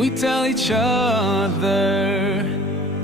We tell each other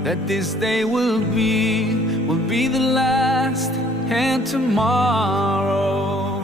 that this day will be the last, and tomorrow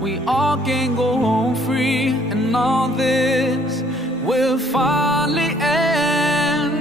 we all can go home free, and all this will finally end.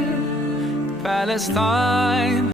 Palestine.